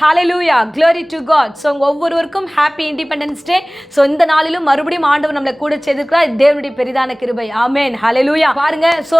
Hallelujah, glory to God. So ஒவ்வொருவருக்கும் happy independence day. So இந்த நாளிலும் மறுபடியும் ஆண்டவர் நம்மளை கூட சேர்த்துக்கிறார். தேவனுடைய பெரிதான கிருபை. ஆமென், ஹalleluya. பாருங்க, ஸோ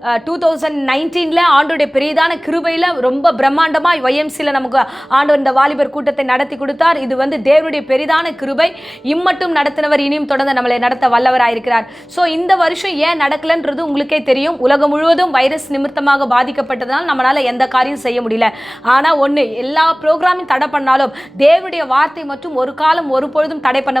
2019ல ஆண்டவருடைய பெரிதான கிருபையில் ரொம்ப பிரம்மாண்டமாக YMCல நமக்கு ஆண்டவர் இந்த வாலிபர் கூட்டத்தை நடத்தி கொடுத்தார். இது தேவனுடைய பெரிதான கிருபை. இம்மட்டும் நடத்தினவர் இனியும் தொடர்ந்து நம்மளை நடத்த வல்லவராயிருக்கிறார். ஸோ இந்த வருஷம் ஏன் நடக்கலன்றது உங்களுக்கே தெரியும். உலகம் முழுவதும் வைரஸ் நிமித்தமாக பாதிக்கப்பட்டதால் நம்மளால எந்த காரியம் செய்ய முடியல. ஆனால் ஒன்று, எல்லா ப்ரோக்ராமையும் தடை பண்ணாலும் தேவனுடைய வார்த்தை மற்றும் ஒரு காலம் ஒரு பொழுதும் தடை பண்ண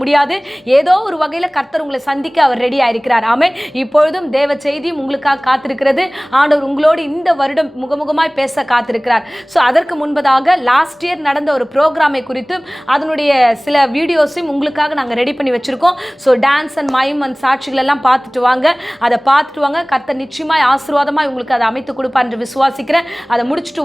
முடியாது. ஏதோ ஒரு வகையில் கர்த்தர் உங்களை சந்திக்க அவர் ரெடி ஆயிருக்கிறார். ஆமென். இப்பொழுதும் தேவ செய்தியும் உங்களுக்காக காத்திருக்கிறது. ஆண்டவர் உங்களோடு இந்த வருடம் முகமுகமாய் பேச காத்திருக்கிறார். ஸோ அதற்கு முன்பதாக லாஸ்ட் இயர் நடந்த ஒரு ப்ரோக்ராமை குறித்தும் அதனுடைய சில வீடியோஸையும் உங்களுக்காக நாங்கள் ரெடி பண்ணி வச்சிருக்கோம். So dance and mime and சாட்சிகள் எல்லாம் பார்த்துட்டு வாங்க. அதை பார்த்துட்டு வாங்க. கர்த்தர் நிச்சயமாய் ஆசீர்வாதமாய் உங்களுக்கு அதை அமைத்து கொடுப்பார் என்று விசுவாசிக்கிறேன். அதை முடிச்சுட்டு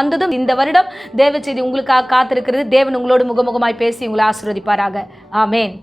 வந்ததும் இந்த வருடம் தேவ செய்தி உங்களுக்காக காத்திருக்கிறது. தேவன் உங்களோடு முகமுகமாய் பேசி உங்களை ஆசீர்வதிப்பாராக. ஆமென்.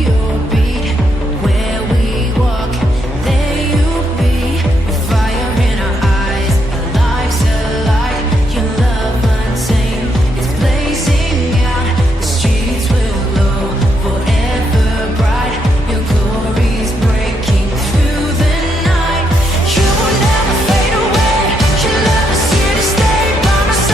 You'll be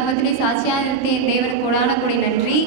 எல்லார் மத்தியிலையும் சாட்சியாக இருந்து என் தேவனுக்கு கொடான கூடி நன்றி.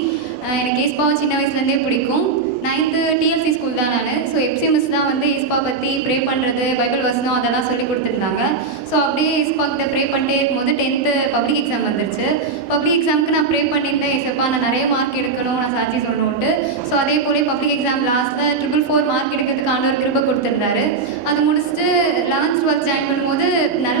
எனக்கு ஏஸ்பாவை சின்ன வயசுலேருந்தே பிடிக்கும். 9th டிஎல்சி ஸ்கூல் தான் நான். ஸோ எஃப்சிஎம்எஸ் தான் வந்து ஏஸ்பா பற்றி ப்ரே பண்ணுறது, பைபிள் வசனம் அதெல்லாம் சொல்லி கொடுத்துருந்தாங்க. ஸோ அப்படியே ஏஸ்பா கிட்ட ப்ரே பண்ணிட்டே இருக்கும்போது 10th பப்ளிக் எக்ஸாம் வந்துருச்சு. பப்ளிக் எக்ஸாமுக்கு நான் ப்ரே பண்ணியிருந்தேன், ஏசப்பா நான் நிறைய மார்க் எடுக்கணும், நான் சாட்சி சொல்லணுன்ட்டு. ஸோ அதே போல பப்ளிக் எக்ஸாம் லாஸ்ட்டில் 444 மார்க் எடுக்கிறதுக்கு ஆண்டவர் கிருபை கொடுத்துருந்தாரு. அது முடிச்சுட்டு 11th 12th ஜாயின் பண்ணும்போது நல்ல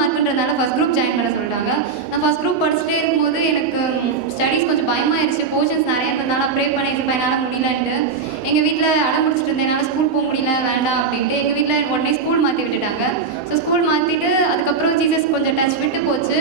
மார்க்குன்றதுனால ஃபஸ்ட் குரூப் ஜாயின் பண்ண சொல்லிட்டாங்க. நான் ஃபஸ்ட் குரூப் படிச்சுட்டே இருக்கும்போது எனக்கு ஸ்டடீஸ் கொஞ்சம் பயமாகிடுச்சு. போர்ஷன்ஸ் நிறைய இருந்ததுனால ப்ரே பண்ண ஏசப்பா என்னால் முடியலன்ட்டு எங்கள் வீட்டில் அடம் முடிச்சுட்டு இருந்தேன். என்னால் ஸ்கூல் போக முடியல, வேண்டாம் அப்படின்ட்டு எங்கள் வீட்டில் உடனே ஸ்கூல் மாற்றி விட்டுட்டாங்க. ஸோ ஸ்கூல் மாற்றிட்டு அதுக்கப்புறம் ஜீசஸ் கொஞ்சம் டச் விட்டு போச்சு.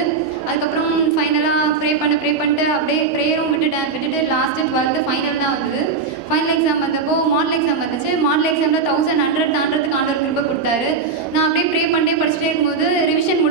அதுக்கப்புறம் ஃபைனலாக ப்ரே பண்ணிட்டு அப்படியே ப்ரேயரும் விட்டுட்டு லாஸ்ட்டு 12th ஃபைனல் தான் வந்தது. ஃபைனல் எக்ஸாம் வந்தப்போ மாடல் எக்ஸாம் வந்துச்சு. மாடல் எக்ஸாமில் 1100 தாண்டறதுக்கு ஆண்டவர் கிருபை கொடுத்தாரு. நான் அப்படியே ப்ரே பண்ணிட்டே படிச்சுட்டே இருக்கும்போது ரிவிஷன்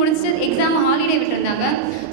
முடிச்சு எக்ஸாம் ஹாலிடே விட்டுருந்தாங்க.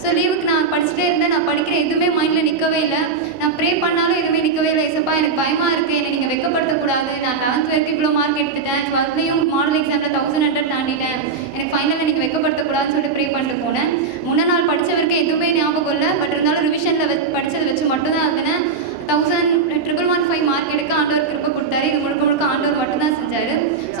ஸோ லீவுக்கு நான் படிச்சுட்டே இருந்தேன். நான் படிக்கிற எதுவுமே மைண்டில் நிற்கவே இல்லை. நான் ப்ரே பண்ணாலும் எதுவுமே நிற்கவே இல்லை. ஏசப்பா எனக்கு பயமாக இருக்குது, என்னை நீங்கள் வெட்கப்படுத்தக்கூடாது. நான் 11th வரைக்கும் இவ்வளோ மார்க் எடுத்துட்டேன், 12th மாடல் எக்ஸாமில் 1100 தாண்டிட்டேன், எனக்கு ஃபைனலில் நீங்கள் வெட்கப்படுத்தக்கூடாதுன்னு சொல்லிட்டு ப்ரே பண்ணிட்டு போனேன். முன்ன நாள் படித்த வரைக்கும் எதுவுமே ஞாபகம் இல்லை. பட் இருந்தாலும் ரிவிஷனில் படித்ததை வச்சு மட்டும்தான் இருந்தேன். 1115 மார்க் எடுக்க ஆண்டவர் கிருபை கொடுத்தாரு. இது முழுக்க ஆண்டவர் மட்டும்தான் செஞ்சார். ஸோ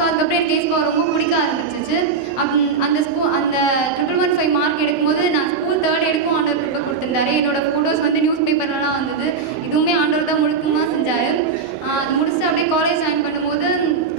அதுக்கப்புறம் எனக்கு ஏஸ்பா ரொம்ப பிடிக்க ஆரம்பிச்சிச்சு. அந்த 1115 மார்க் எடுக்கும்போது நான் ஸ்கூல் 3rd எடுக்கும் ஆண்டவர் கிருபை கொடுத்துருந்தாரு. என்னோட ஃபோட்டோஸ் வந்து நியூஸ் பேப்பர்லாம் வந்தது. இதுவுமே ஆண்டவர் தான் முழுக்கமாக செஞ்சார். அது முடிச்சுட்டு அப்படியே காலேஜ் ஜாயின் பண்ணும்போது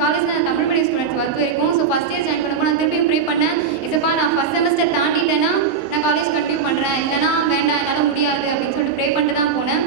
காலேஜ் நான் தமிழ் மீடியம் ஸ்டூடெண்ட்ஸ் 12th வரைக்கும். ஸோ ஃபஸ்ட் இயர் ஜாயின் பண்ணும்போது நான் திருப்பியும் ப்ரே பண்ணேன், ஏசப்பா நான் ஃபஸ்ட் செமஸ்டர் தாண்டிட்டேன்னா நான் காலேஜ் கண்டினியூ பண்ணுறேன், இல்லைனா வேண்டாம் என்னால் முடியாது அப்படின்னு சொல்லிட்டு ப்ரே பண்ணிட்டு தான் போனேன்.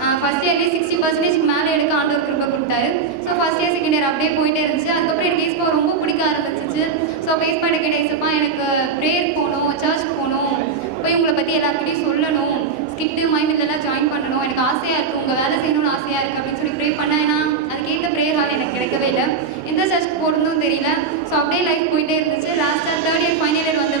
ஃபஸ்ட் இயர்லேயே 60% மேலே எடுக்க ஆண்டவர் கிருபை கொடுத்தாரு. So first year second year அப்படியே போயிட்டே இருந்துச்சு. அதுக்கப்புறம் எனக்கு ஏஸ்பா ரொம்ப பிடிக்க ஆரம்பிச்சிச்சு. ஸோ ஏஸ்பாட்ட கேட்ட, ஏசப்பா எனக்கு ப்ரேயர் போகணும், சர்ச் போகணும், போய் உங்களை பற்றி எல்லாருக்கிட்டையும் சொல்லணும், ஸ்கிட்டு மைண்டிலெல்லாம் ஜாயின் பண்ணணும், எனக்கு ஆசையாக இருக்குது, உங்கள் வேலை செய்யணும்னு ஆசையாக இருக்குது அப்படின்னு சொல்லி ப்ரே பண்ணேன். ஏன்னா அதுக்கேற்ற ப்ரேயர் ஹால் எனக்கு கிடைக்கவே இல்லை, எந்த சர்ச்சுக்கு போகணுன்னு தெரியல. ஸோ அப்படியே லைஃப் போயிட்டே இருந்துச்சு. லாஸ்ட்டாக 3rd இயர் ஃபைனல் இயர் வந்த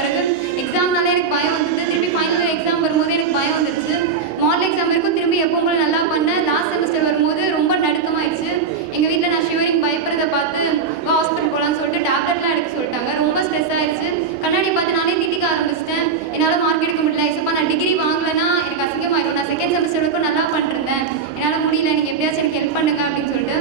பிறகு எக்ஸாம்னாலே எனக்கு பயம் வந்துட்டு, திருப்பி ஃபைனல் இயர் எக்ஸாம் வரும்போது எனக்கு பயம் வந்துடுச்சு. மாடல் எக்ஸாம் இருக்கும், திரும்பி எப்போ நல்லா பண்ணேன். லாஸ்ட் செமஸ்டர் வரும்போது ரொம்ப நடுக்கமாயிடுச்சு. எங்கள் வீட்டில் நான் ஷிவரிங் பயப்படுறதை பார்த்து ஹாஸ்பிட்டல் போகலான்னு சொல்லிட்டு டேப்லெட்லாம் எடுக்க சொல்லிட்டாங்க. ரொம்ப ஸ்ட்ரெஸ் ஆயிடுச்சு. கண்ணாடி பார்த்து நானே திட்டிக்க ஆரம்பிச்சிட்டேன், என்னால் மார்க் எடுக்க முடியல, ஏசப்பா நான் டிகிரி வாங்கலைன்னா எனக்கு அசிங்கமாயிடும், நான் செகண்ட் செமஸ்டர் வரைக்கும் நல்லா பண்ணிருந்தேன், என்னால் முடியல, நீங்கள் எப்படியாச்சும் எனக்கு ஹெல்ப் பண்ணுங்க அப்படின்னு சொல்லிட்டு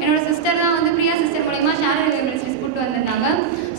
என்னோட சிஸ்டர் தான் வந்து பிரியா சிஸ்டர் மூலமா ஷேரல் மினிஸ்ட்ரிஸ் கூப்பிட்டு வந்திருந்தாங்க.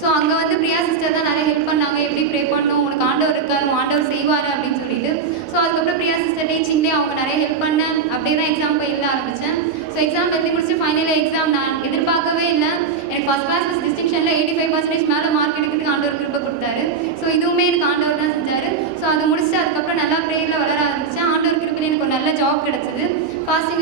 ஸோ அங்கே வந்து பிரியா சிஸ்டர் தான் நிறைய ஹெல்ப் பண்ணாங்க, எப்படி ப்ரே பண்ணணும், உனக்கு ஆண்டவர் இருக்காரு, ஆண்டவர் செய்வார் அப்படின்னு சொல்லிட்டு. ஸோ அதுக்கப்புறம் பிரியா சிஸ்டர் டீச்சிங்லேயே அவங்க நிறைய ஹெல்ப் பண்ணேன். அப்படியே தான் எக்ஸாம் போய் எழுத ஆரம்பித்தேன். ஸோ எக்ஸாம் எழுதி முடிச்சு ஃபைனல் எக்ஸாம் நான் எதிர்பார்க்கவே இல்லை. எனக்கு ஃபஸ்ட் கிளாஸ் டிஸ்டிங்ஷனில் 85% மேலே மார்க் எடுக்கிறதுக்கு ஆண்டவர் கிருபை கொடுத்தாரு. ஸோ இதுவுமே எனக்கு ஆண்டவர் தான் செஞ்சார். ஸோ அதை முடிச்சுட்டு அதுக்கப்புறம் நல்லா ப்ரேயரில் வளர ஆரம்பித்தேன். ஆண்டவர் கிருபையில் எனக்கு ஒரு நல்ல ஜாப் கிடச்சிது. ஃபாஸ்டிங்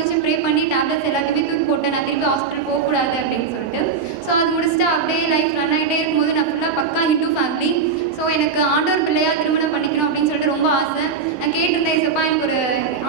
வச்சு ப்ரே பண்ணி டேப்லெட்ஸ் எல்லாத்தையுமே தூக்கி போட்டேன், நான் திருப்பி ஹாஸ்பிட்டல் போகக்கூடாது அப்படின்னு சொல்லிட்டு. ஸோ அது முடிச்சுட்டு அப்படியே லைஃப் ரன் ஆகிட்டே இருக்கும்போது நான் ஃபுல்லாக பக்கா ஹிந்து ஃபேமிலி. ஸோ எனக்கு ஆண்டவர் பிள்ளையாக திருமணம் பண்ணிக்கணும் அப்படின்னு சொல்லிட்டு ரொம்ப ஆசை. நான் கேட்டிருந்தேன், ஏசப்பா எனக்கு ஒரு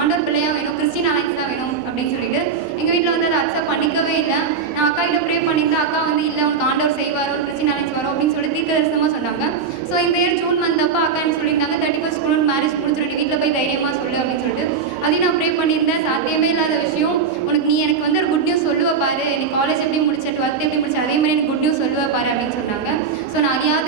ஆண்டவர் பிள்ளையாக வேணும், கிறிஸ்டின் அலைன்ஸ் தான் வேணும் அப்படின்னு சொல்லிட்டு. எங்கள் வீட்டில் வந்து அதை அக்செப்ட் பண்ணிக்கவே இல்லை. நான் அக்கா கிட்ட ப்ரே பண்ணியிருந்தேன். அக்கா வந்து இல்லை உனக்கு ஆண்டவர் செய்வாரோ, கிறிஸ்டின் அலைன்ஸ் வரும் அப்படின்னு சொல்லி தீர்க்கதரிசனமாக சொன்னாங்க. ஸோ இந்த இயர் ஜூன் மந்தப்போ அக்கா எனக்கு சொல்லியிருந்தாங்க, 31st ஸ்கூல் மேரேஜ் முடிச்சிட்டு வீட்டில் போய் தைரியமாக சொல்லு அப்படின்னு சொல்லிட்டு. அதையும் நான் ப்ரே பண்ணியிருந்தேன். சாத்தியமே இல்லாத விஷயம், உனக்கு நீ எனக்கு வந்து ஒரு குட் நியூஸ் சொல்லுவ பாரு, நீ காலேஜ் எப்படி முடிச்ச, 12th எப்படி முடிச்ச, அதே மாதிரி எனக்கு குட் நியூஸ் சொல்லுவ பாரு அப்படின்னு சொன்னாங்க. ஸோ நான் அறியாத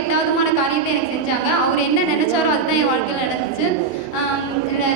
8வதுமான காரியத்தை எனக்கு செஞ்சாங்க. அவர் என்ன நினைச்சாரோ அதுதான் என் வாழ்க்கையில் நடந்துச்சு.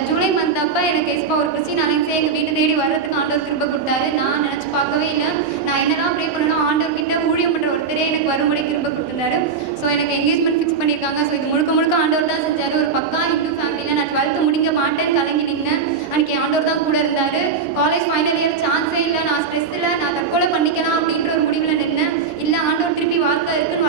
ஜூலை மந்த் அப்போ எனக்கு ஏசப்பா ஒரு கிறிஸ்டின் அலைன்ஸே எங்கள் வீட்டை தேடி வர்றதுக்கு ஆண்டவர் கிருபை கொடுத்தாரு. நான் நினச்சி பார்க்கவே இல்லை. நான் என்னதான் ப்ரே பண்ணணும், ஆண்டவர் கிட்ட ஊழியம் பண்ணுற ஒருத்தரே எனக்கு வரும்படி கிருபை கொடுத்துருந்தாரு. ஸோ எனக்கு என்கேஜ்மெண்ட் ஃபிக்ஸ் பண்ணியிருக்காங்க. ஸோ இது முழுக்க ஆண்டவர் தான் செஞ்சார். ஒரு பக்கா ஹிந்து ஃபேமிலியில் நான் 12th முடிக்க மாட்டேன்னு கலங்கி நின்னேன். அன்றைக்கி ஆண்டவர் தான் கூட இருந்தார். காலேஜ் ஃபைனல் இயர் சான்ஸே இல்லை, நான் ஸ்ட்ரெஸ்ஸில் நான் தற்கொலை பண்ணிக்கலாம் அப்படின்ற ஒரு முடிவில் நின்னேன். இல்லை ஆண்டவர் திருப்பி வாழ்க்கை இருக்குன்னு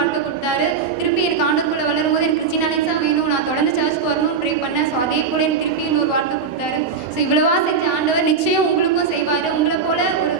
வாழ்க்கை கொடுத்தாரு. திருப்பி எனக்கு ஆண்டவர்குள்ளே வளரும்போது எனக்கு கிறிஸ்டின் அலைன்ஸாக வேணும், நான் தொடர்ந்து சர்ச்சுக்கு வரணும்னு ப்ரே பண்ணேன். ஸோ அதே போல் எனக்கு திருப்பி இன்னொரு வாழ்க்கை கொடுத்தாரு. ஸோ இவ்வளவா செஞ்ச ஆண்டவர் நிச்சயம் உங்களுக்கும் செய்வார். உங்களை போல ஒரு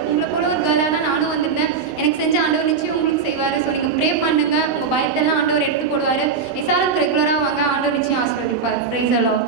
கேர்ளாக தான் நானும் வந்திருந்தேன். எனக்கு செஞ்ச ஆண்டவர் நிச்சயம் உங்களுக்கு செய்வார். ஸோ நீங்கள் ப்ரே பண்ணுங்க, உங்கள் பயத்தெல்லாம் ஆண்டவர் எடுத்து போடுவார். எஸ்ஆர்எம்க்கு ரெகுலராக வாங்க, ஆண்டவர் நிச்சயம் ஆசீர்வதிப்பார். Price the Lord.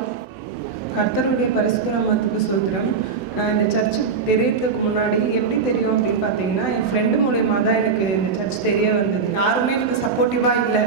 கர்த்தருடைய பரிசுத்த நாமத்துக்கு ஸ்தோத்திரம். நான் இந்த சர்ச்சு தெரியறதுக்கு முன்னாடி எப்படி தெரியும் அப்படின்னு பார்த்தீங்கன்னா, என் ஃப்ரெண்டு மூலயமா தான் எனக்கு இந்த சர்ச் தெரிய வந்தது. யாருமே எனக்கு சப்போர்ட்டிவாக இல்லை.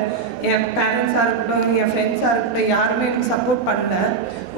என் பேரண்ட்ஸாக இருக்கட்டும், என் ஃப்ரெண்ட்ஸாக இருக்கட்டும், யாருமே எனக்கு சப்போர்ட் பண்ணல.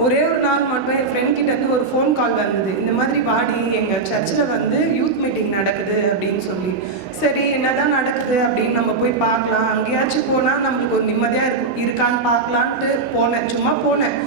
ஒரே ஒரு நாள் மட்டும் என் ஃப்ரெண்ட் கிட்டேருந்து ஒரு ஃபோன் கால் வந்தது, இந்த மாதிரி வாடி எங்கள் சர்ச்சில் வந்து யூத் மீட்டிங் நடக்குது அப்படின்னு சொல்லி. சரி என்னதான் நடக்குது அப்படின்னு நம்ம போய் பார்க்கலாம், அங்கேயாச்சும் போனால் நம்மளுக்கு ஒரு நிம்மதியாக இருக்கான்னு பார்க்கலான்ட்டு போனேன். சும்மா போனேன்.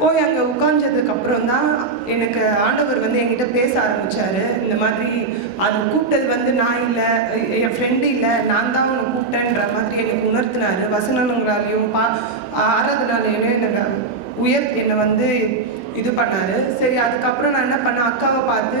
போய் அங்கே உட்கார்ந்ததுக்கு அப்புறம் தான் எனக்கு ஆண்டவர் வந்து என்கிட்ட பேச ஆரம்பிச்சாரு. இந்த மாதிரி அது கூப்பிட்டது வந்து நான் இல்லை, என் ஃப்ரெண்டு இல்லை, நான் தான் உன்னை கூப்பிட்டேன்ற மாதிரி எனக்கு உணர்த்தினாரு. வசனங்களாலையும் ஆராதனாலையும் என்னை வந்து இது பண்ணாரு. சரி, அதுக்கப்புறம் நான் என்ன பண்ணேன், அக்காவை பார்த்து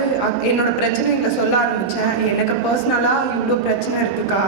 என்னோட பிரச்சனைகளை சொல்ல ஆரம்பித்தேன். எனக்கு பர்சனலாக இவ்வளோ பிரச்சனை இருக்குக்கா,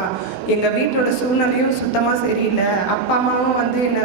எங்கள் வீட்டோட சூழ்நிலையும் சுத்தமாக சரியில்லை, அப்பா அம்மாவும் வந்து என்னை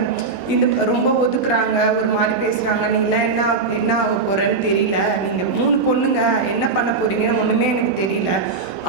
இது ரொம்ப ஒதுக்குறாங்க, ஒரு மாதிரி பேசுகிறாங்க, நீங்களாம் என்ன ஆக போகிறேன்னு தெரியல, நீங்கள் 3 பொண்ணுங்க என்ன பண்ண போகிறீங்கன்னு ஒன்றுமே எனக்கு தெரியல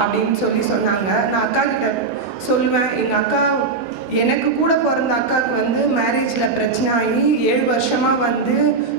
அப்படின்னு சொன்னாங்க. நான் அக்கா கிட்ட சொல்லுவேன், எங்கள் அக்கா எனக்கு கூட பிறந்த அக்காவுக்கு வந்து மேரேஜில் பிரச்சனை ஆகி 7 வருஷமாக வந்து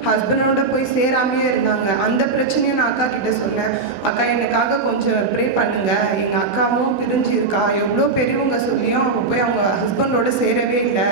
ஹஸ்பண்டோட போய் சேராமையே இருந்தாங்க. அந்த பிரச்சனையும் நான் அக்கா கிட்ட சொன்னேன், அக்கா எனக்காக கொஞ்சம் ப்ரே பண்ணுங்க, எங்கள் அக்காவும் பிரிஞ்சு இருக்கா, எவ்வளோ பெரியவங்க சொல்லியும் அவங்க போய் அவங்க ஹஸ்பண்டோட சேரவே இல்லை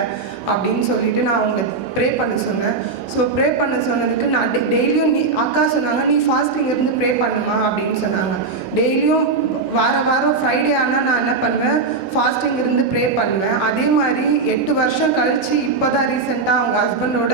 அப்படின்னு சொல்லிட்டு நான் அவங்கள ப்ரே பண்ண சொன்னேன். ஸோ ப்ரே பண்ண சொன்னதுக்கு நான் டெய்லியும் அக்கா சொன்னாங்க, நீ ஃபாஸ்டிங் இருந்து ப்ரே பண்ணுமா அப்படின்னு சொன்னாங்க. டெய்லியும் வாரம் ஃப்ரைடே ஆனால் நான் என்ன பண்ணுவேன், ஃபாஸ்டிங் இருந்து ப்ரே பண்ணுவேன். அதே மாதிரி 8 வருஷம் கழித்து இப்போ தான் ரீசெண்டாக அவங்க ஹஸ்பண்டோட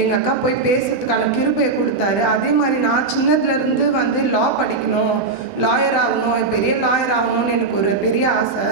எங்கள் அக்கா போய் பேசுறதுக்கான கிருபையை கொடுத்தாரு. அதே மாதிரி நான் சின்னதுலேருந்து வந்து லா படிக்கணும், லாயர் ஆகணும், பெரிய லாயர் ஆகணும்னு எனக்கு ஒரு பெரிய ஆசை.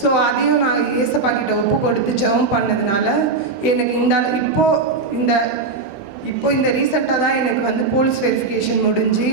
ஸோ அதையும் நான் ஏசப்பா கிட்ட ஒப்பு கொடுத்து ஜெபம் பண்ணதுனால எனக்கு இப்போ இந்த ரீசெண்டாக தான் எனக்கு வந்து போலீஸ் வெரிஃபிகேஷன் முடிஞ்சு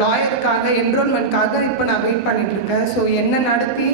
லாயருக்காக என்ரோல்மெண்ட்காக இப்போ நான் வெயிட் பண்ணிட்டு இருக்கேன். ஸோ என்ன நடத்தி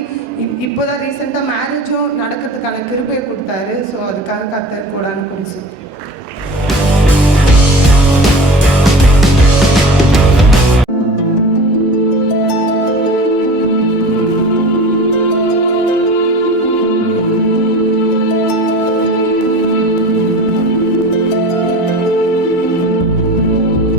இப்போ தான் ரீசெண்டாக மேரேஜும் நடக்கிறதுக்கான கிருபையை கொடுத்தாரு. ஸோ அதுக்காக கர்த்தர் கூடான்னு குறிச்சு.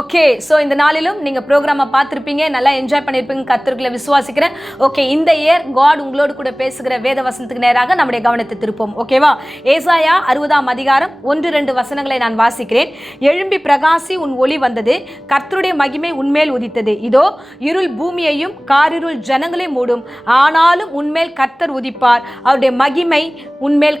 ஓகே, ஸோ இந்த நாளிலும் நீங்கள் ப்ரோக்ராமை பார்த்துருப்பீங்க, நல்லா என்ஜாய் பண்ணியிருப்பீங்க, கர்த்தருக்குள்ள விசுவாசிக்கிறேன். ஓகே, இந்த இயர் காட் உங்களோடு கூட பேசுகிற வேத வசனத்துக்கு நேராக நம்முடைய கவனத்தை திருப்போம். ஓகேவா? ஏசாயா 60ஆம் அதிகாரம் 1-2 வசனங்களை நான் வாசிக்கிறேன். எழும்பி பிரகாசி, உன் ஒளி வந்தது, கர்த்தருடைய மகிமை உன்மேல் உதித்தது. இதோ இருள் பூமியையும் காரிருள் ஜனங்களையும் மூடும், ஆனாலும் உன்மேல் கர்த்தர் உதிப்பார், அவருடைய மகிமை உன்மேல்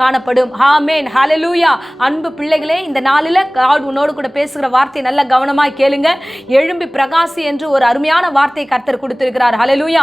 காணப்படும். ஆமென், ஹல்லேலூயா. அன்பு பிள்ளைகளே, இந்த நாளில் காட் உன்னோடு கூட பேசுகிற வார்த்தை நல்ல கவனமாக கேளுங்க. எழும்பி பிரகாசி என்று ஒரு அருமையான வார்த்தை கர்த்தர் கொடுத்திருக்கிறார். ஹல்லேலூயா.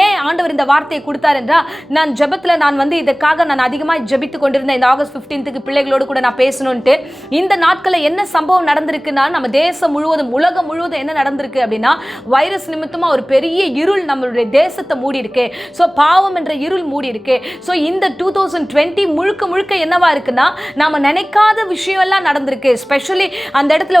ஏன் ஆண்டவர் இந்த வார்த்தையை கொடுத்தார் என்றால், நான் ஜெபத்தில் நான் இதற்காக நான் அதிகமாக ஜெபித்து கொண்டிருந்தேன். இந்த ஆகஸ்ட் 15க்கு பிள்ளைகளோடு கூட நான் பேசணும்ட்டு. இந்த நாட்களில் என்ன சம்பவம் நடந்திருக்குன்னா, நம்ம தேசம் முழுவதும் உலகம் முழுவதும் என்ன நடந்திருக்கு அப்படின்னா, வைரஸ் நிமித்தமாக ஒரு பெரிய இருள் நம்மளுடைய தேசத்தை மூடி இருக்கு. ஸோ பாவம் என்ற இருள் மூடி இருக்கு. ஸோ இந்த 2020 முழுக்க முழுக்க என்னவா இருக்குன்னா, நாம நினைக்காத விஷயம் எல்லாம் நடந்திருக்கு. ஸ்பெஷலி அந்த இடத்துல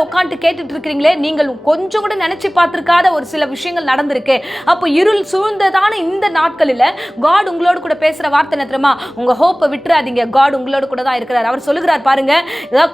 உட்காந்து கேட்டுட்டு இருக்கிறீங்களே, நீங்கள் கொஞ்சம் கூட நினைச்சு பார்த்திருக்காத ஒரு சில விஷயங்கள் நடந்திருக்கு. அப்போ இருள் சூழ்ந்ததான இந்த நாட்களில் காட் உங்களோடு கூட பேசுற வார்த்தை என்ன தெரியுமா? உங்க ஹோப்பை விட்டுறாதீங்க, காட் உங்களோடு கூட தான் இருக்கிறார். அவர் சொல்லுகிறார் பாருங்க,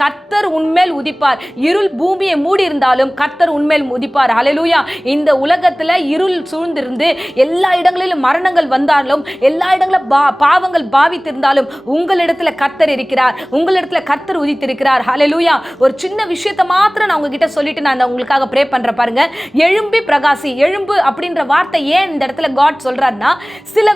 கர்த்தர் உன்மேல் உதிப்பார். இருள் பூமியை மூடி இருந்தாலும் கர்த்தர் உன்மேல் உதிப்பார். ஹல்லேலூயா. இந்த உலகத்துல இருள் சூழ்ந்திருந்து எல்லா இடங்களிலும் மரணங்கள் வந்தாலும், எல்லா இடங்களிலும் பாவங்கள் பாவித்திருந்தாலும், உங்களிடத்துல கர்த்தர் இருக்கிறார், உங்களிடத்துல கர்த்தர் உதித்திருக்கிறார். ஹல்லேலூயா. ஒரு சின்ன விஷயத்தை மாத்திரம் நான் உங்ககிட்ட சொல்லிட்டு நான் உங்களுக்காக ப்ரே பண்றேன் பாருங்க. எழும்பி பிரகாசி. எழும்பு அப்படின்ற வார்த்தை ஏன் இந்த இடத்துல காட் சொல்றாருன்னா, சில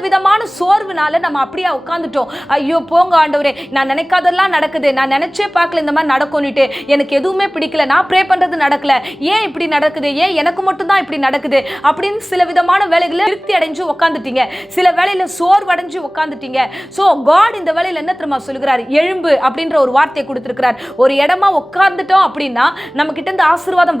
விதமான சோர்வுனால நம்ம அப்படியே உட்கார்ந்துட்டோம். ஐயோ போங்க ஆண்டவரே, நான் நினைக்காதெல்லாம் நடக்குது, நான் நினைச்சே பார்க்கல இந்த மாதிரி நடக்கும்னுட்டு, எனக்கு எதுவுமே பிடிக்கல, நான் ப்ரே பண்றது நடக்கல, ஏன் இப்படி நடக்குது, ஏன் எனக்கு மட்டும் தான் இப்படி நடக்குது அப்படின்னு சில விதமான வேலைகளை திருப்தி அடைஞ்சு உட்காந்துட்டீங்க, சில வேலையில சோர்வடைஞ்சு உட்காந்துட்டீங்க. ஸோ காட் இந்த வேலையில் என்ன தெரியுமா சொல்லுகிறார்? எழும்பு அப்படின்ற ஒரு வார்த்தையை கொடுத்திருக்கிறார். ஒரு இடமா உட்கார்ந்துட்டோம் அப்படின்னா நம்ம கிட்ட இந்த ஆசீர்வாதம்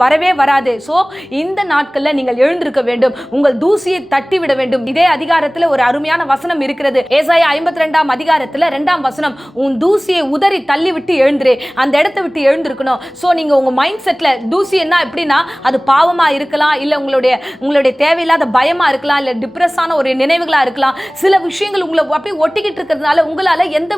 வரவே வராது. ஸோ இந்த நாட்களில் நீங்கள் எழுந்திருக்க வேண்டும், உங்கள் தூசியை தட்டி விட வேண்டும். இதே அதிகாரத்தில் ஒரு அருமையான வசனம் இருக்கிறது. ஏசாயா 52ஆம் அதிகாரத்தில் 2ஆம் வசனம், உன் தூசியை உதறி தள்ளி விட்டு எழுந்துரு, அந்த இடத்தை விட்டு எழுந்திருக்கணும். ஸோ நீங்க உங்க மைண்ட் செட்ல தூசி என்ன எப்படின்னா, அது பாவமா இருக்கலாம், இல்ல உங்களுடைய தேவையில்லாத பயமா இருக்கலாம், இல்ல டிப்ரெஸான ஒரு நினைவுகளா இருக்கலாம். சில விஷயங்கள் உங்களை அப்படியே ஒட்டிக்கிட்டு இருக்கிறதுனால உங்களால எந்த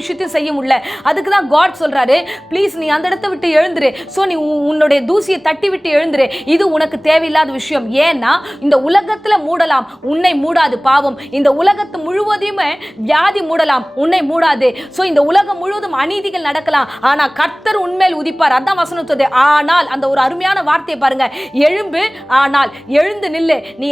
விஷயத்தையும் செய்ய முடியல. அதுக்கு தான் காட் சொல்றாரு, ப்ளீஸ் நீ அந்த இடத்தை விட்டு எழுந்துரு. ஸோ நீ உன்னுடைய தூசியை தட்டி விட்டு எழுந்துரு. இது உனக்கு தேவையில்லாத விஷயம். ஏன்னா இந்த உலகத்துல மூடலாம், உன்னை மூடாது பாவம். இந்த உலகத்து முழுவதையுமே வியாதி மூடலாம், உன்னை மூடாது. ஸோ இந்த உலகம் முழுவதும் அநீதிகள் நடக்கலாம், ஆனா கர்த்தர் உன்மேல் உதிப்பார். அதான் வசனம் சொல்லுது. ஆனால் அந்த ஒரு அருமையான வார்த்தையை பாருங்க, எழும்பு, ஆனால் எழுந்து நில்லு. நீ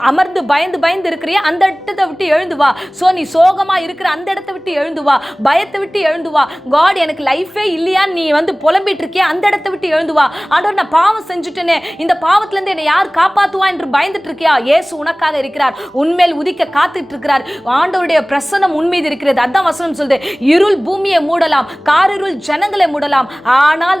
அமர்ந்து பயந்து இருக்கிறிய அந்த இடத்தை விட்டு எழுந்து வா. ஸோ நீ சோகமா இருக்கிற அந்த இடத்தை விட்டு எழுந்து வா, பயத்தை விட்டு எழுந்து வா. காட் எனக்கு லைஃபே இல்லையா நீ புலம்பிட்டு இருக்கியா, அந்த இடத்தை விட்டு எழுந்து வா. ஆண்டவர் நான் பாவம் செஞ்சுட்டேனே, இந்த பாவத்துல இருந்து என்னை யார் காப்பாத்துவா என்று பயந்துட்டு இருக்கியா? இயேசு உனக்காக இருக்கிறார், உன்மேல் உதிக்க காத்துட்டு இருக்கிறார். ஆண்டவருடைய பிரசன்னம் உன்மீது இருக்கிறது. அதான் வசனம் சொல்லுது, இருள் பூமியை மூடலாம், காரிருள் ஜனங்களை மூடலாம், ஆனால்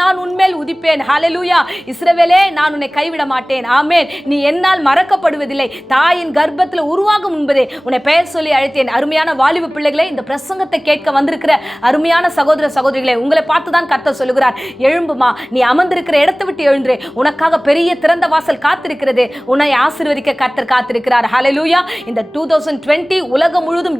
நான் உன்மேல் உதிப்பேன். ஹல்லேலூயா. இஸ்ரவேலே, நான் உன்னை கைவிட மாட்டேன். ஆமென். நீ என்னால் மறக்கப்படுவதில்லை, தாயின் கர்ப்பத்தில் உருவாகும் முன்பதே உன்னை பெயர் சொல்லி அழைத்தேன். அருமையான வாலிப பிள்ளைகளே, இந்த பிரசங்கத்தை கேட்க வந்திருக்கிற அருமையான சகோதர சகோதரிகளே, உங்களை பார்த்து தான் கர்த்தர் சொல்லுகிறார், எழும்புமா, நீ அமர்ந்திருக்கிற இடத்தை விட்டு எழுந்துரு. உனக்காக பெரிய திறந்த வாசல் காத்திருக்கிறது, உன்னை ஆசீர்வதிக்க கர்த்தர் காத்திருக்கிறார். ஹல்லேலூயா. இந்த 2020 உலகம் முழுவதும்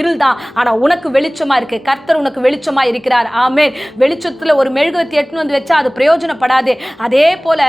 இருள் தான், ஆனா உனக்கு வெளிச்சமா இருக்கு. கர்த்தர் உனக்கு வெளிச்சமா இருக்கிறார். ஆமென். வெளிச்சத்துல ஒரு மெழுகுவர்த்தி எடுத்து வந்து வச்சா அது பிரயோஜனப்படாது. அதே போல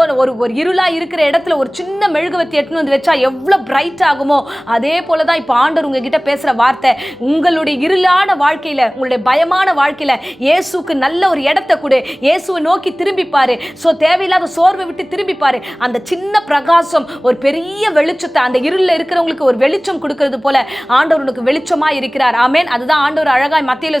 ஒரு இருளா இருக்கிற இடத்துல ஒரு சின்ன மெழுகுவர்த்தி எடுத்து வந்து வச்சா எவ்வளவு பிரைட் ஆகுமோ, அதே போலதான் இப்ப ஆண்டவர் உங்ககிட்ட பேசுற வார்த்தை. உங்களுடைய இருளான வாழ்க்கையில, உங்களுடைய பயமான வாழ்க்கையில இயேசுக்கு நல்ல ஒரு இடத்தை கொடு. இயேசுவை நோக்கி திரும்பி பாரு. சோ தேவையில்லாத சோர்வை விட்டு திரும்பி பாரு. அந்த சின்ன பிரகாசம் ஒரு பெரிய வெளிச்சத்தை, அந்த இருளில் இருக்கிறவங்களுக்கு ஒரு வெளிச்சம் கொடுக்கிறது போல ஆண்டவர் உனக்கு வெளிச்சமா இருக்கிறார். ஆமென். அதுதான் ஆண்டவர் அழகாய் மத்தியில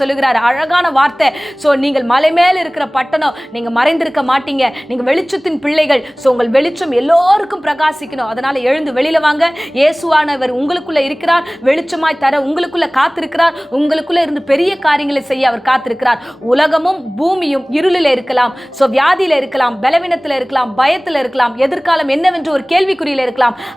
சொல்லுகிறார். அழகான வார்த்தை. சோ நீங்கள் மலை மேல இருக்கிற பட்டணம், நீங்க மறைந்திருக்க மாட்டீங்க, நீங்க வெளிச்சத்தின் பிள்ளைகள். சோ உங்கள் வெளிச்சம் எல்லோருக்கும் பிரகாசிக்கணும். அதனால எழுந்து வெளியில வாங்க. இயேசுவானவர் உங்களுக்குள்ள இருக்கிறார், வெளிச்சமாய் தர உங்களுக்குள்ள காத்திருக்கிறார். உங்களுக்குள்ள இருந்து பெரிய காரியங்களை செய்ய அவர் காத்திருக்கிறார். உலகமும் பூமியும் இருளில் இருக்கலாம், சோ வியாதியில இருக்கலாம், பலவீனத்துல இருக்கலாம், பயத்துல இருக்கலாம், எதிர்காலம் என்னவென்று ஒரு கேள்விக்குறியில இருக்கலாம்.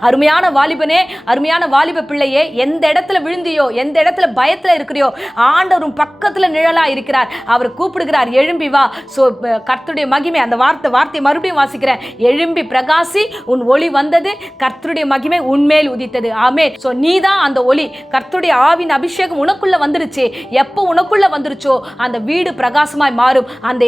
அருமையான வாலிபனே, அருமையான வாலிப பிள்ளையே, எந்த இடத்துல விழுந்தியோ, எந்த இடத்துல பயத்துல இருக்கிறியோ, ஆண்டவரும் பக்கத்துல நிழலா இருக்கிறார். அவர் கூப்பிடுகிறார், எழும்பி வா. சோ கர்த்தருடைய மகிமை, அந்த வார்த்தை மறுபடியும் வாசிக்கிறேன், எழும்பி பிரகாசி, உன் ஒளி வந்தது, கர்த்தருடைய மகிமை உன்மேல் உதித்தது. ஆமென். சோ நீதான் அந்த ஒளி. கர்த்தருடைய ஆவின் அபிஷேகம் உனக்குள்ள வந்துருச்சு. எப்போ உனக்குள்ள வந்துருச்சோ அந்த வீடு பிரகாசமாய் மாறும், அந்த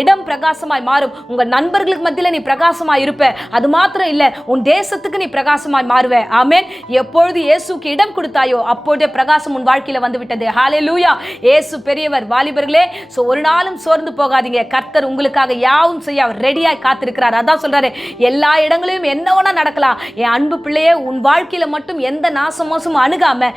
இடம் பிரகாசமாய் மாறும். உங்க நண்பர்களுக்கு மத்தியில நீ பிரகாசமாய் இருப்ப. இருப்ப. அது மாத்திரம் இல்ல, உன் தேசத்துக்கு நீ பிரகாசமாய் மாறுவ. ஆமென். எப்பொழுது இயேசுக்கு இடம் கொடுத்தாயோ அப்பொழுதே பிரகாசம் உன் வாழ்க்கையில வந்து விட்டது. ஹல்லேலூயா. இயேசு பெரியவர். வாலிபர்களே, சோ ஒரு நாளும் சோர்ந்து போகாதீங்க. கர்த்தர் உங்களுக்காக யாவும் செய்ய அவர் ரெடியாய் காத்திருக்கிறார். அதான் சொல்றாரு, எல்லா இடங்களிலும் என்ன வேணா நடக்கலாம், என் அன்பு பிள்ளையே உன் வாழ்க்கையில மட்டும் எந்த நாசமோசமும் அணுகாம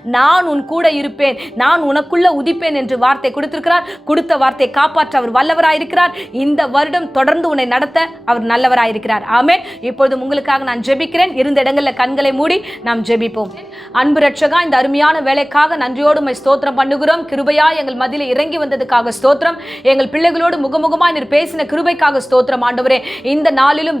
நான் உன் கூட இருப்பேன், நான் உனக்குள்ள உதிப்பேன் என்று வார்த்தை கொடுத்திருக்கிறார். கொடுத்த வார்த்தையை காப்பாற்ற அவர் வல்லவராயிருக்கிறார். இந்த வருடம் தொடர்ந்து உன்னை நடத்த அவர் நல்லவராயிருக்கிறார். ஆமென். இப்பொழுது உங்களுக்காக நான் ஜெபிக்கிறேன். இருந்த இடங்களில் கண்களை மூடி நாம் ஜெபிப்போம். அன்பு ரட்சகா, இந்த அருமையான வேலைக்காக நன்றியோடு உம்மை ஸ்தோத்திரம் பண்ணுகிறோம். கிருபையாய் எங்கள் மத்தியிலே இறங்கி வந்ததுக்காக ஸ்தோத்திரம். எங்கள் பிள்ளைகளோடு முகமுகமாய் நீர் பேசின கிருபைக்காக ஸ்தோத்திரம் ஆண்டவரே. இந்த நாளிலும்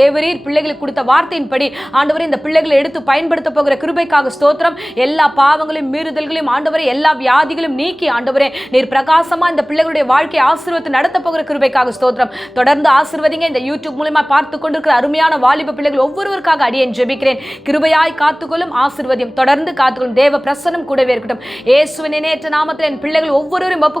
தேவரீர் பிள்ளைகளுக்கு கொடுத்த வார்த்தையின்படி ஆண்டவரே இந்த பிள்ளைகளை எடுத்து பயன்படுத்த போகிற கிருபைக்காக ஸ்தோத்திரம். எல்லா பாவங்களையும் மீறுதல்களையும் ஆண்டவரே, எல்லா வியாதிகளையும் நீக்கி ஆண்டவரே நீர் பிரகாசமா இந்த பிள்ளைகளுடைய வாழ்க்கையை ஆசீர்வதித்து நடத்த போகிற கிருபைக்காக ஸ்தோத்திரம். தொடர்ந்து ஆசீர்வதிங்க. இந்த யூடியூப் மூலமா பார்த்து கொண்டிருக்கிற அருமையான வாலிப பிள்ளைகள் ஒவ்வொருவருக்காக அடியேன் ஜெபிக்கிறேன். கிருபையாய் காத்துக்கொள்ளும், ஆசீர்வதியும், தொடர்ந்து காத்துக்கொள்ளும். தேவ பிரசன்னம் கூடவே இருக்கட்டும். இயேசுவின் இணையற்ற நாமத்தில் என் பிள்ளைகள் ஒவ்வொருவரும் ஒப்பு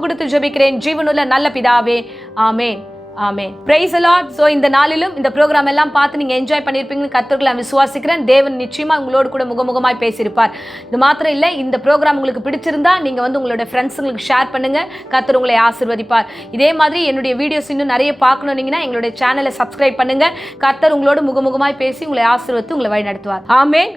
கொடுத்து ஜெபிக்கிறேன் ஜீவனுள்ள நல்ல பிதாவே. Amen. Amen. Praise the lord. So இந்த நாளிலும் இந்த ப்ரோக்ராம் எல்லாம் பார்த்து நீங்க என்ஜாய் பண்ணிருப்பீங்கன்னு கர்த்தர்களை நான் விசுவாசிக்கிறேன். தேவன் நிச்சயமா உங்களோடு கூட முகமுகமாய் பேசியிருப்பார். இது மாத்திரம் இல்லை, இந்த ப்ரோக்ராம் உங்களுக்கு பிடிச்சிருந்தா நீங்க உங்களோட ஃப்ரெண்ட்ஸுங்களுக்கு ஷேர் பண்ணுங்க. கர்த்தர் உங்களை ஆசீர்வதிப்பார். இதே மாதிரி என்னுடைய வீடியோஸ் இன்னும் நிறைய பார்க்கணும்னீங்கன்னா எங்களுடைய சேனலை சப்ஸ்கிரைப் பண்ணுங்க. கர்த்தர் உங்களோடு முகமுகமாய் பேசி உங்களை ஆசீர்வதித்து உங்களை வழி நடத்துவார். ஆமென்.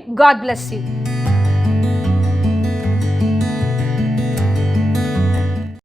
God bless you.